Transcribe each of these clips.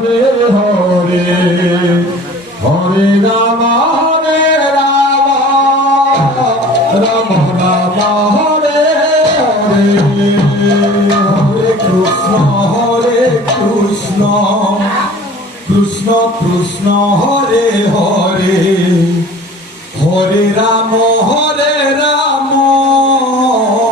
Hare Hare Hare Ram Ram Ram Hare Hare Hare Krishna Krishna Krishna Hare Hare Hare Ram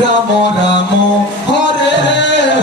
Ram Ram Hare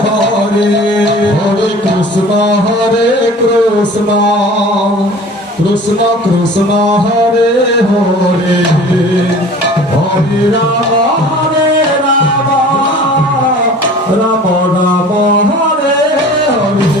Hare Hare Krishna Krishna Krishna Hare Hare Hare Ram Ram Ram Hare Hare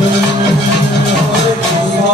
Hare Krishna